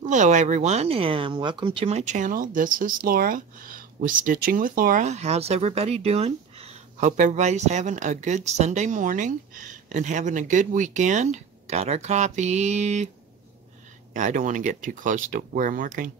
Hello everyone and welcome to my channel. This is Laura with Stitching with Laura. How's everybody doing? Hope everybody's having a good Sunday morning and having a good weekend. Got our coffee. Yeah, I don't want to get too close to where I'm working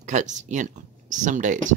because, some days.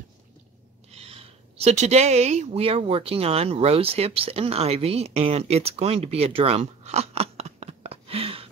So today we are working on Rose Hips and Ivy, and it's going to be a drum.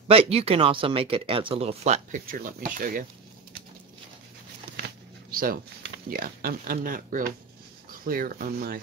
But you can also make it as a little flat picture. Let me show you. So, yeah, I'm not real clear on my...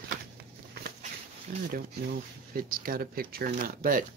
I don't know if it's got a picture or not, but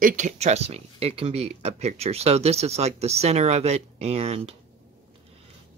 it can, trust me, it can be a picture. So this is like the center of it, and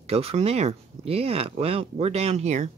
go from there. Yeah, well, we're down here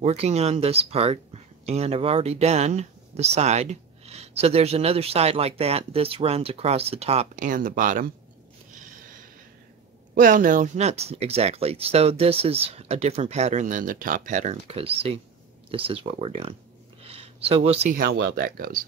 working on this part, and I've already done the side. So there's another side like that. This runs across the top and the bottom. Well, no, not exactly. So this is a different pattern than the top pattern because, see, this is what we're doing. So we'll see how well that goes.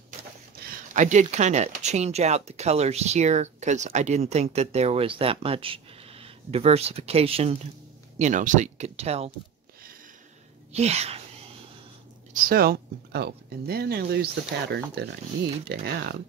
I did kind of change out the colors here because I didn't think that there was that much diversification, so you could tell. Yeah. So, oh, and then I lose the pattern that I need to have.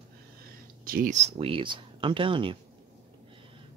Jeez Louise, I'm telling you.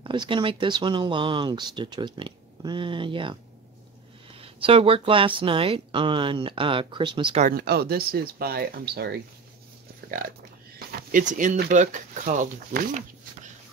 I was going to make this one a long stitch with me. Yeah. So I worked last night on Christmas Garden. Oh, this is by, I'm sorry, I forgot. It's in the book called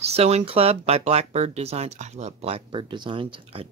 Sewing Club by Blackbird Designs. I love Blackbird Designs. I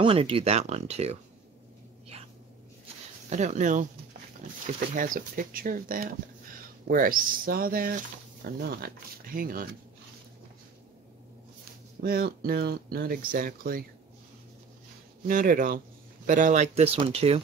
want to do that one too. I don't know if it has a picture of that, where I saw that or not. Hang on. Well, no, not exactly. Not at all. But I like this one too.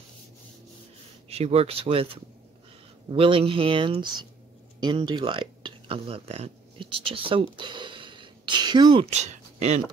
She works with willing hands in delight. I love that. It's just so cute and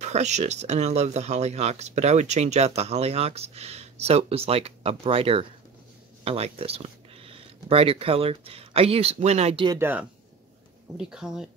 precious. And I love the hollyhocks, but I would change out the hollyhocks. So it was like a brighter, I like this one, brighter color. When I did, what do you call it?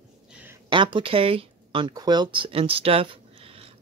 Applique on quilts and stuff,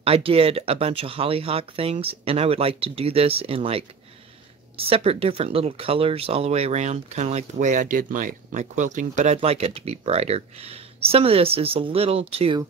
I did a bunch of hollyhock things, and I would like to do this in like separate different little colors all the way around, kind of like the way I did my quilting, but I'd like it to be brighter. Some of this is a little too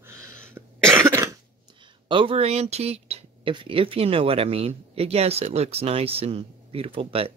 over-antiqued. If you know what I mean. Yes, it looks nice and beautiful, but,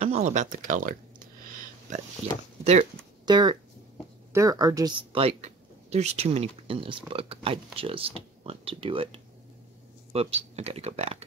I'm all about the color. But, yeah, there are just, like, there's too many in this book. I just want to do it. Whoops, I gotta go back.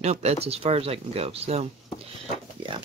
Nope, that's as far as I can go. So, yeah.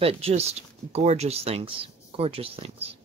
But just gorgeous things. Gorgeous things.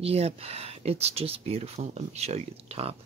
Yep, it's just beautiful. Let me show you the top.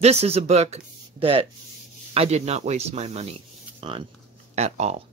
This is a book that I did not waste my money on at all.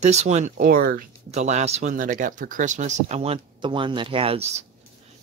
This one or the last one that I got for Christmas, I want the one that has,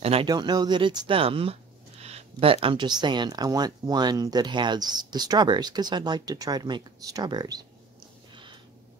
and I don't know that it's them, but I'm just saying, I want one that has the strawberries, because I'd like to try to make strawberries.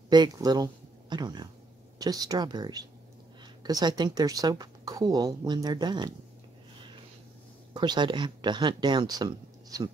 Big, little, I don't know, just strawberries. Because I think they're so cool when they're done. Of course, I'd have to hunt down some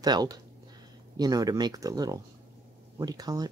felt, to make the little, what do you call it?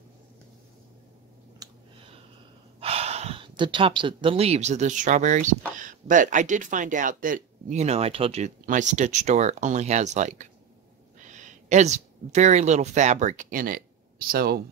The tops of the leaves of the strawberries. But I did find out that, I told you my stitch store only has very little fabric in it. So,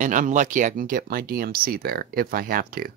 and I'm lucky I can get my DMC there if I have to.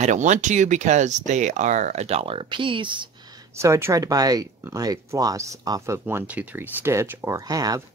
I don't want to because they are $1 a piece. So I tried to buy my floss off of 123 Stitch, or have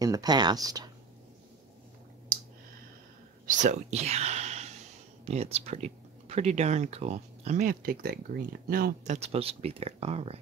in the past. So yeah, it's pretty darn cool. I may have to take that green. No, that's supposed to be there. All right.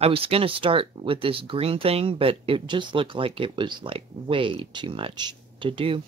I was gonna start with this green thing, but it just looked like it was like way too much to do.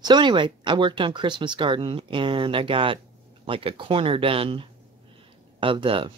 So anyway, I worked on Christmas Garden, and I got like a corner done of the, what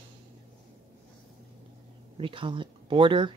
do you call it, border,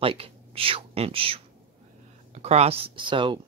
like and across. So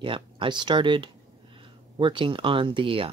yeah, I started working on the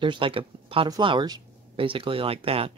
there's like a pot of flowers, basically like that,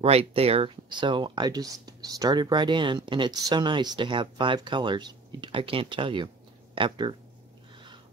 right there. So I just started right in, and it's so nice to have 5 colors. I can't tell you, after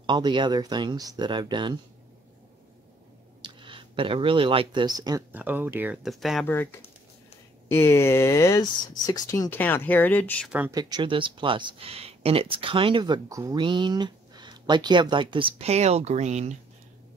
all the other things that I've done. But I really like this, and oh dear, the fabric is 16 count Heritage from Picture This Plus, and it's kind of a green, like you have like this pale green,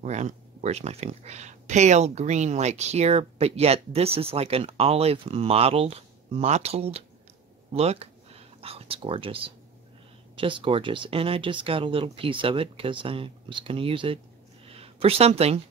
where's my finger? Pale green like here, but yet this is like an olive mottled look. Oh, it's gorgeous. Just gorgeous. And I just got a little piece of it because I was going to use it for something.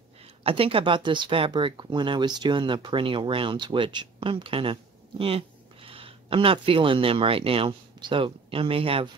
I think I bought this fabric when I was doing the perennial rounds, which I'm kind of, I'm not feeling them right now. So I may have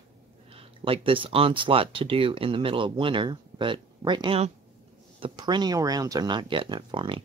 like this onslaught to do in the middle of winter, but right now the perennial rounds are not getting it for me.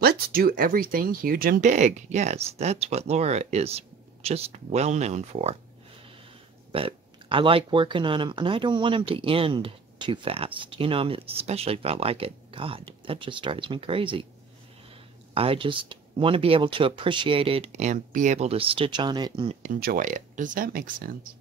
Let's do everything huge and big. Yes, that's what Lora is just well known for. But I like working on them, and I don't want them to end too fast. You know, I mean, especially if I like it. God, that just drives me crazy. I just want to be able to appreciate it and be able to stitch on it and enjoy it. Does that make sense?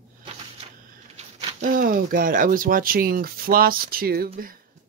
Oh, God, I was watching FlossTube.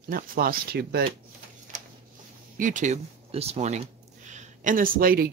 Not FlossTube, but YouTube this morning. And this lady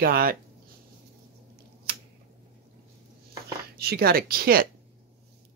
she got a kit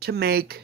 to make,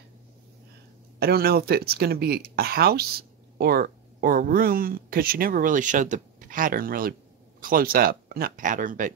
I don't know if it's going to be a house or a room, because she never really showed the pattern really close up. Not pattern, but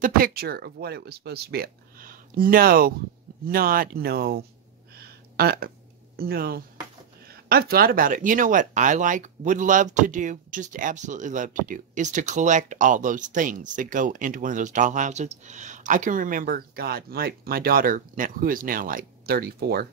the picture of what it was supposed to be. No. No. I've thought about it. You know what I would love to do, just absolutely love to do, is to collect all those things that go into one of those dollhouses. I can remember, God, my daughter, who is now like 34,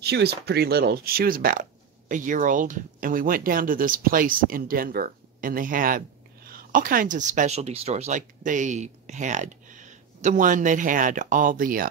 she was pretty little. She was about a year old, and we went down to this place in Denver, and they had all kinds of specialty stores. Like, they had the one that had all the, oh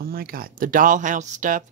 my God, the dollhouse stuff.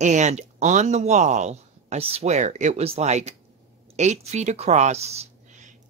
And on the wall, I swear, it was like 8 feet across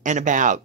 and about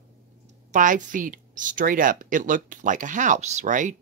5 feet straight up. It looked like a house, right?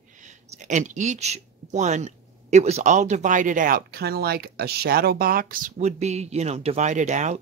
And each one, it was all divided out, kind of like a shadow box would be, you know, divided out.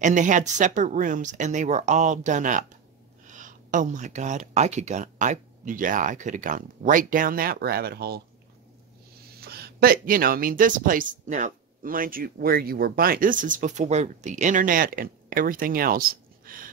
And they had separate rooms, and they were all done up. Oh my God, I could have gone right down that rabbit hole. But, you know, I mean, this place, now, mind you, where you were buying, this is before the internet and everything else.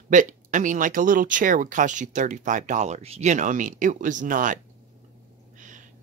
But, I mean, like a little chair would cost you $35. You know, I mean, it was not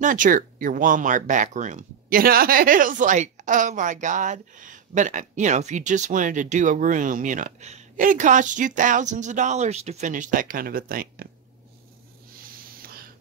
your Walmart back room. You know, it was like, oh my God. But, you know, if you just wanted to do a room, you know, it'd cost you thousands of dollars to finish that kind of a thing.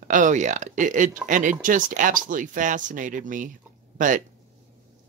Oh yeah, it just absolutely fascinated me, but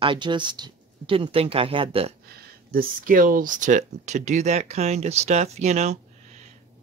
I just didn't think I had the skills to do that kind of stuff, you know.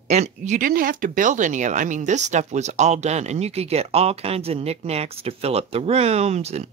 And you didn't have to build any of it. I mean, this stuff was all done, and you could get all kinds of knickknacks to fill up the rooms, and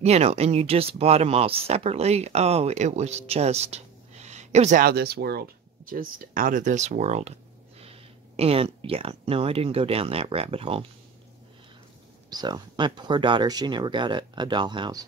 you know, and you just bought them all separately. Oh, it was out of this world, just out of this world. And, yeah, no, I didn't go down that rabbit hole. So, my poor daughter, she never got a dollhouse.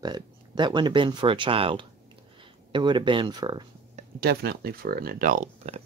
But that wouldn't have been for a child. It would have been definitely for an adult. But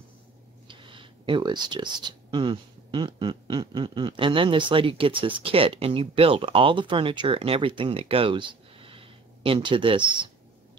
it was just, And then this lady gets this kit, and you build all the furniture and everything that goes into this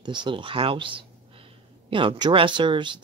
little house. You know, dressers,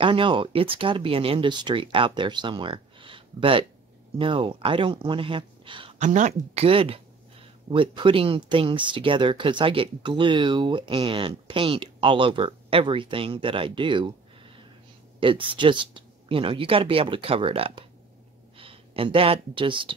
I know, it's got to be an industry out there somewhere. But, no, I don't want to have... I'm not good with putting things together, because I get glue and paint all over everything that I do. It's just, you know, you got to be able to cover it up. And that just...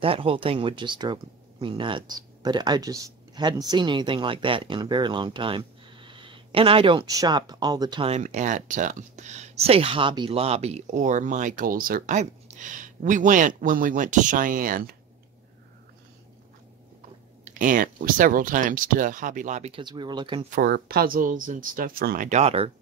that whole thing would just drive me nuts. But I just hadn't seen anything like that in a very long time. And I don't shop all the time at, say, Hobby Lobby or Michael's. When we went to Cheyenne, and several times to Hobby Lobby because we were looking for puzzles and stuff for my daughter.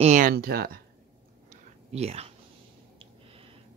And, yeah.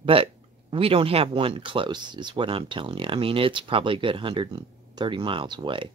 But we don't have one close, is what I'm telling you. I mean, it's probably a good 130 miles away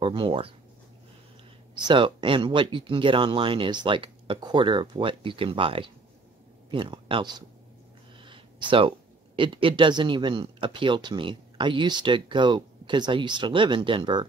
or more. So, and what you can get online is like a quarter of what you can buy, you know, else. So, it doesn't even appeal to me. I used to go, because I used to live in Denver,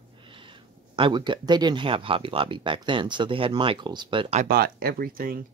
I would go, they didn't have Hobby Lobby back then, so they had Michael's, but I bought everything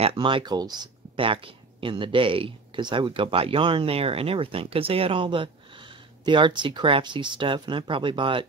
at Michael's back in the day, because I would go buy yarn there and everything, because they had all the artsy craftsy stuff, and I probably bought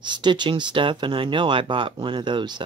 stitching stuff, and I know I bought one of those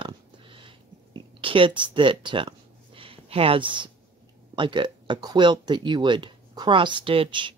kits that has like a quilt that you would cross stitch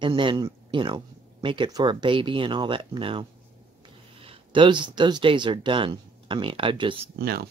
and then, you know, make it for a baby and all that. No. Those days are done. I mean, no.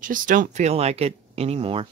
Just don't feel like it anymore.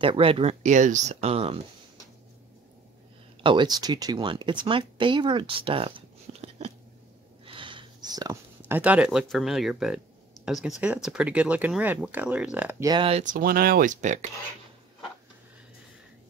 That red is, oh, it's 221. It's my favorite stuff. So, I thought it looked familiar, but I was going to say, that's a pretty good looking red. What color is that? Yeah, it's the one I always pick.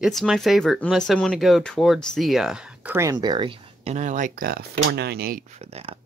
It's my favorite, unless I want to go towards the cranberry. And I like 498 for that.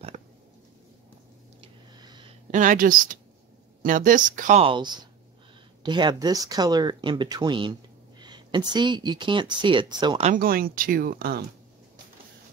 But, and I just, now this calls to have this color in between. And see, you can't see it. So I'm going to,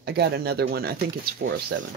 I got another one. I think it's 407.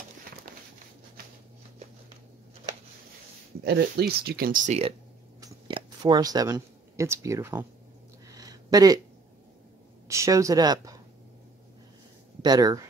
But at least you can see it. Yeah, 407. It's beautiful. But it shows it up better.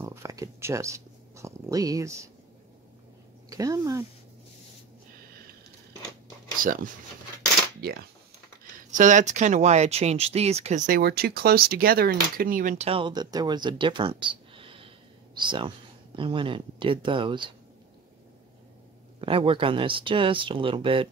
Oh, if I could just, please. Come on. So, yeah. So that's kind of why I changed these, because they were too close together and you couldn't even tell that there was a difference. So, I went and did those. But I work on this just a little bit.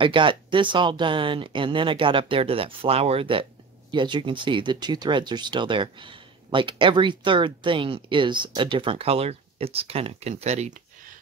I got this all done, and then I got up there to that flower that, as you can see, the 2 threads are still there. Like, every third thing is a different color. It's kind of confettied.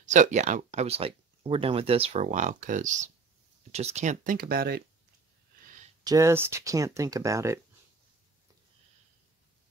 So, yeah, I was like, we're done with this for a while, because I just can't think about it. Just can't think about it.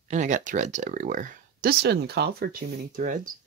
And I got threads everywhere. This doesn't call for too many threads.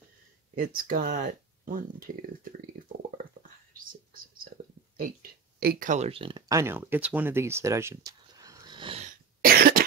It's got 1, 2, 3, 4, 5, 6, 7, 8. 8 colors in it. I know, it's one of these that I should,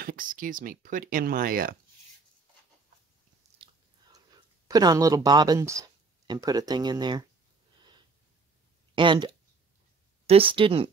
excuse me, put in my, put on little bobbins and put a thing in there. And this didn't,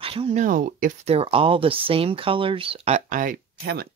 I don't know if they're all the same colors. I haven't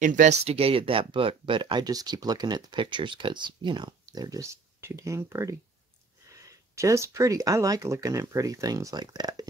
investigated that book, but I just keep looking at the pictures because, you know, they're just too dang pretty. Just pretty. I like looking at pretty things like that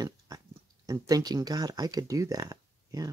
and thinking, God, I could do that. Yeah.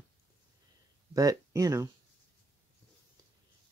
But, you know,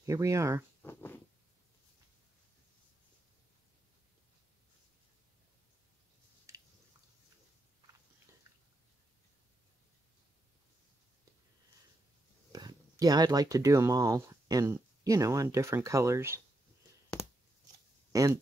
here we are. But, yeah, I'd like to do them all and, you know, on different colors. And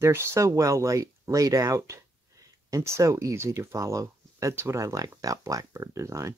they're so well laid out and so easy to follow. That's what I like about Blackbird design.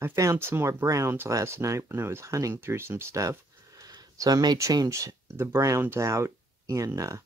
I found some more browns last night when I was hunting through some stuff. So I may change the browns out in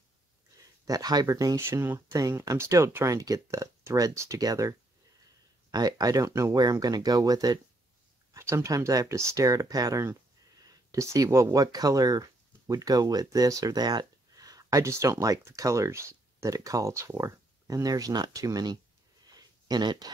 that hibernation thing. I'm still trying to get the threads together. I don't know where I'm going to go with it. Sometimes I have to stare at a pattern to see, well, what color would go with this or that. I just don't like the colors that it calls for. And there's not too many in it.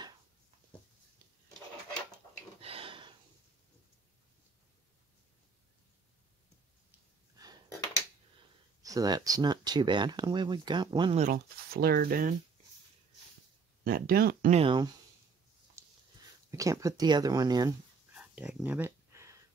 So that's not too bad. Oh, well, we got one little flare done. And I don't know. I can't put the other one in. Dagnabbit.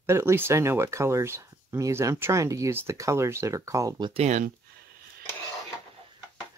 But at least I know what colors I'm using. I'm trying to use the colors that are called within.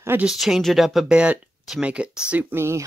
I just change it up a bit to make it suit me.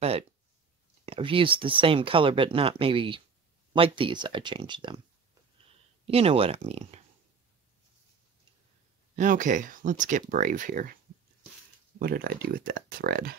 But I've used the same color, but not maybe like these. I changed them. You know what I mean. Okay, let's get brave here. What did I do with that thread?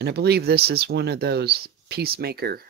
And I believe this is one of those Peacemaker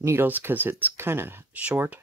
needles because it's kind of short.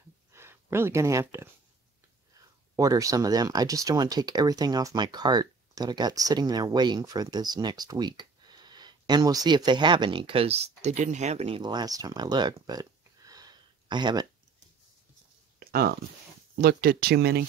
Really going to have to order some of them. I just don't want to take everything off my cart that I got sitting there waiting for this next week. And we'll see if they have any, because they didn't have any the last time I looked, but I haven't looked at too many.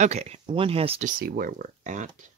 Okay, one has to see where we're at.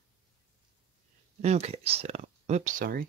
Okay, so, oops, sorry.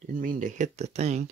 Didn't mean to hit the thing.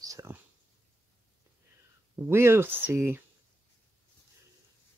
So, we'll see.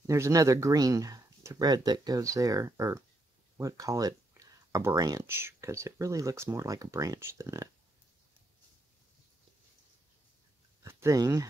There's another green thread that goes there, or we'll call it a branch, because it really looks more like a branch than a thing.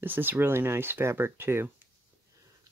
This is really nice fabric too.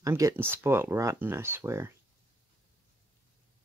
I'm getting spoiled rotten, I swear.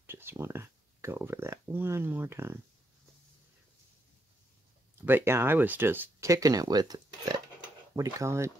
Just want to go over that one more time. But yeah, I was just kicking it with that, what do you call it?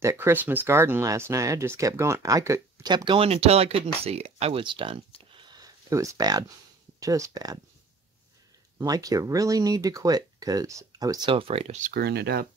That Christmas garden last night. I just kept going. Kept going until I couldn't see. I was done. It was bad. Just bad. I'm like, you really need to quit, because I was so afraid of screwing it up.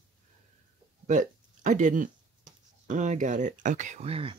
But I didn't. I got it. Okay, where am I?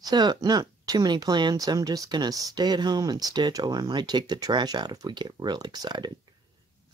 So, not too many plans. I'm just going to stay at home and stitch. Oh, I might take the trash out if we get real excited.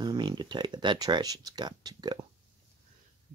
I mean to tell you, that trash has got to go.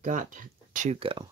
Got to go.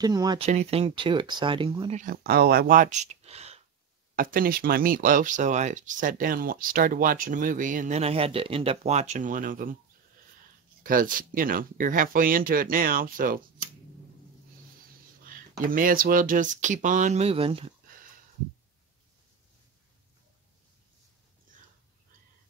Didn't watch anything too exciting. What did I... Oh, I finished my meatloaf, so I sat down, started watching a movie, and then I had to end up watching one of them. Because, you know, you're halfway into it now, so you may as well just keep on moving.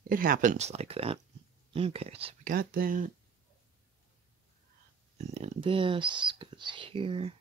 It happens like that. Okay, so we got that. And then this goes here.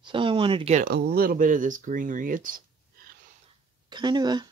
So I wanted to get a little bit of this greenery. It's kind of a...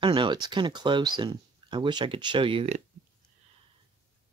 I don't know, it's kind of close, and I wish I could show you it.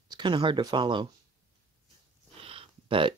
It's kind of hard to follow. But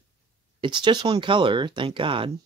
it's just one color, thank God.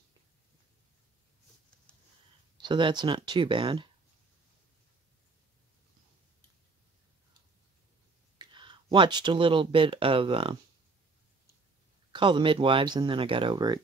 So that's not too bad. Watched a little bit of Call the Midwives, and then I got over it.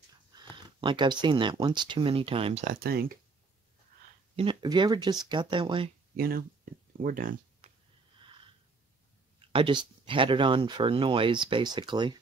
Like, I've seen that once too many times, I think. You know, have you ever just got that way? You know, we're done. I just had it on for noise, basically.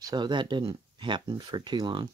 So that didn't happen for too long.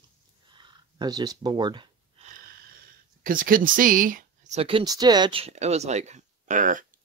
I was just bored. Because I couldn't see, so I couldn't stitch. It was like,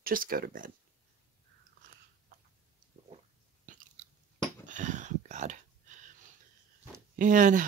just go to bed. Oh, God. And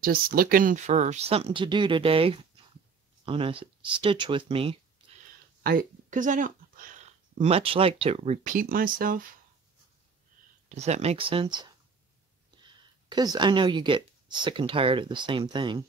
just looking for something to do today on a stitch with me. Because I don't much like to repeat myself. Does that make sense? Because I know you get sick and tired of the same thing.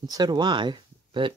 And so do I. But,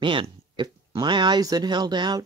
man, if my eyes had held out,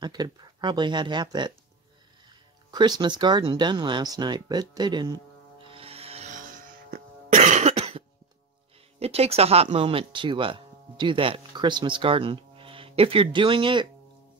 I could have probably had half that Christmas garden done last night, but they didn't. It takes a hot moment to do that Christmas garden. If you're doing it,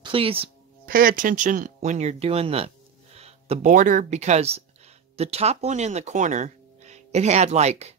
please pay attention when you're doing the border, because the top one in the corner, it had like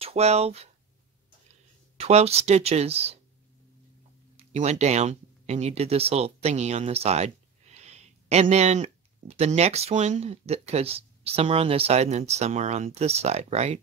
12 stitches. You went down and you did this little thingy on the side. And then the next one, because some are on this side and then some are on this side, right?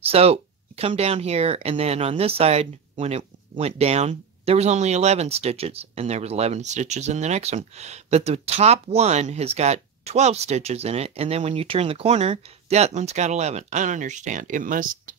So come down here, and then on this side, when it went down, there was only 11 stitches, and there was 11 stitches in the next one. But the top one has got 12 stitches in it, and then when you turn the corner, that one's got 11. I don't understand. It must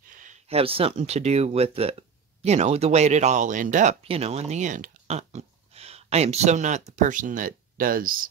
have something to do with the, the way it all end up, in the end. I am so not the person that does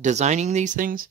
designing these things.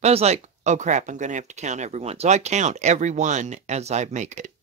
But I was like, oh crap, I'm going to have to count every one. So I count every one as I make it,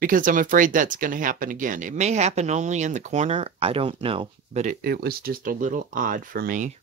because I'm afraid that's going to happen again. It may happen only in the corner. I don't know. But it was just a little odd for me.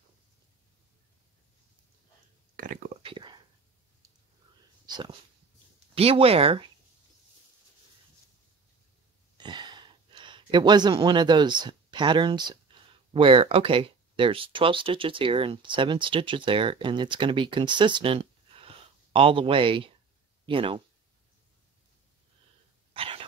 Got to go up here. So, be aware. It wasn't one of those patterns where, okay, there's 12 stitches here and 7 stitches there, and it's going to be consistent all the way, I don't know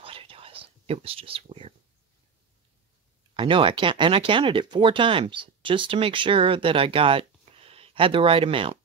what it was. It was just weird. I know I counted it 4 times just to make sure that I had the right amount.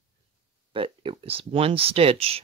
But it was 1 stitch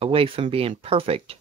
away from being perfect,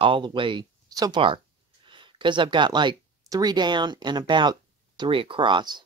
all the way so far. Because I've got like 3 down and about 3 across.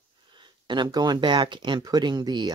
And I'm going back and putting the,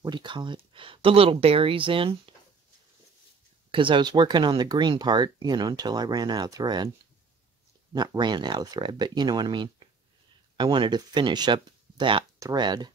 what do you call it? The little berries in. Because I was working on the green part, until I ran out of thread. Not ran out of thread, but you know what I mean. I wanted to finish up that thread.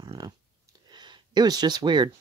I don't know. It was just weird.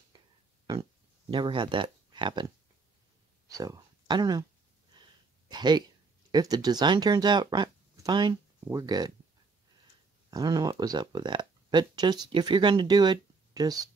I've never had that happen. So, I don't know. Hey, if the design turns out right, fine, we're good. I don't know what was up with that. But just, if you're going to do it, just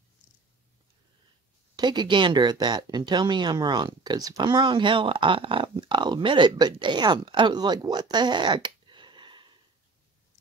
take a gander at that and tell me I'm wrong. Because if I'm wrong, hell, I'll admit it. But damn, I was like, what the heck?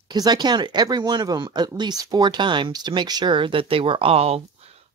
Because I counted every one of them at least 4 times to make sure that they were all,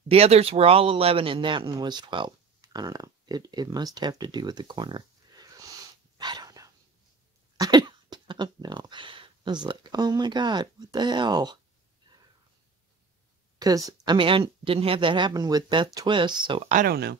the others were all 11 and that one was 12. I don't know. It must have to do with the corner. I don't know. I don't know. I was like, oh my God, what the hell? Because, I mean, I didn't have that happen with Beth Twist, so I don't know.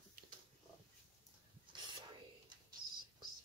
3, 6,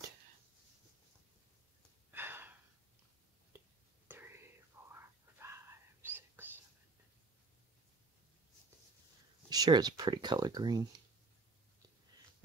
7, 8, 3, 4, 5, 6, 7. Sure is a pretty color green.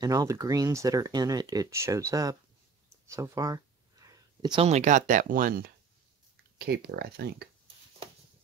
And all the greens that are in it, it shows up so far. It's only got that one caper, I think.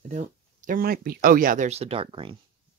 There might be, oh yeah, there's the dark green.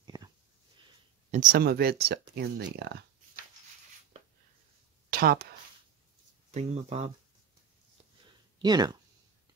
Yeah. And some of it's in the top thingamabob. In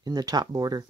the top border.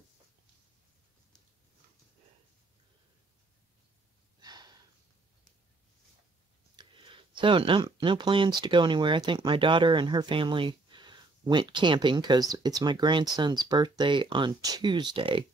So, no plans to go anywhere. I think my daughter and her family went camping because it's my grandson's birthday on Tuesday.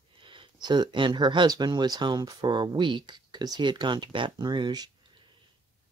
So, and her husband was home for a week because he had gone to Baton Rouge.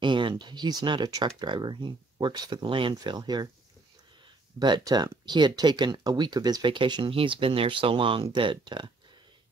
And he's not a truck driver. He works for the landfill here. But he had taken a week of his vacation. He's been there so long that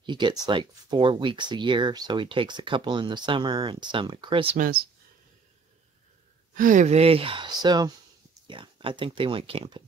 he gets like 4 weeks a year. So he takes a couple in the summer and some at Christmas. Hey, vey. So, yeah, I think they went camping.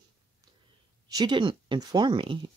She didn't inform me,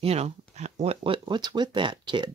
what's with that kid?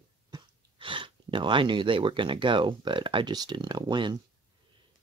No, I knew they were going to go, but I just didn't know when.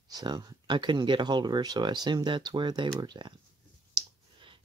So, I couldn't get a hold of her, so I assumed that's where they were at.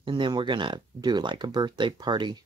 And then we're going to do like a birthday party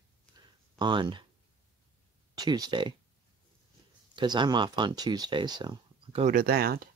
on Tuesday. Because I'm off on Tuesday, so I'll go to that.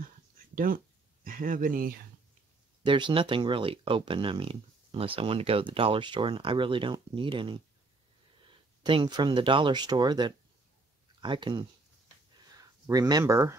I don't have any, there's nothing really open, I mean, unless I want to go to the dollar store, and I really don't need anything from the dollar store that I can remember.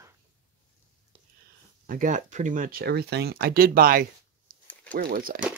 I got pretty much everything. I did buy where was I?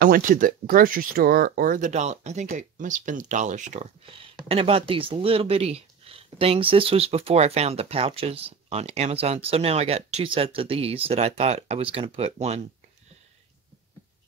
I went to the grocery store or the dollar, I think it must have been the dollar store. And I bought these little bitty things. This was before I found the pouches on Amazon. So now I got 2 sets of these that I thought I was going to put one,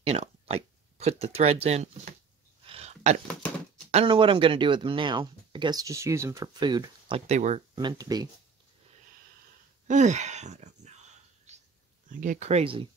you know, like put the threads in. I don't know what I'm going to do with them now. I guess just use them for food like they were meant to be. I don't know. I get crazy.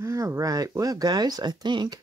Alright, well guys, I think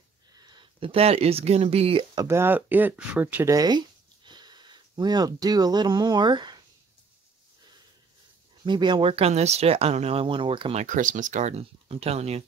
that is going to be about it for today. We'll do a little more. Maybe I'll work on this today. I don't know, I want to work on my Christmas garden. I'm telling you,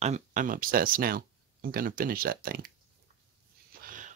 I'm obsessed now. I'm going to finish that thing.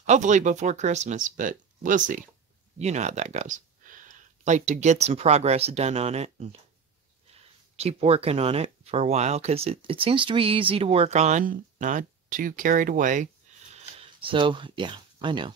Hopefully before Christmas, but we'll see. You know how that goes. Like to get some progress done on it and keep working on it for a while, because it seems to be easy to work on, not too carried away. So, yeah, I know.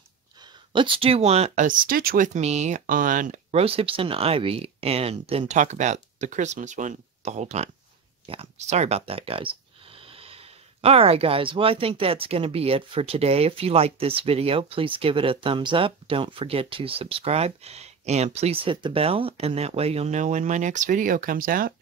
Let's do a stitch with me on Rose Hips and Ivy, and then talk about the Christmas one the whole time. Yeah, sorry about that, guys. Alright, guys, well, I think that's going to be it for today. If you like this video, please give it a thumbs up. Don't forget to subscribe, and please hit the bell, and that way you'll know when my next video comes out.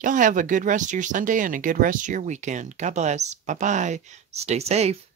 Y'all have a good rest of your Sunday and a good rest of your weekend. God bless. Bye-bye. Stay safe.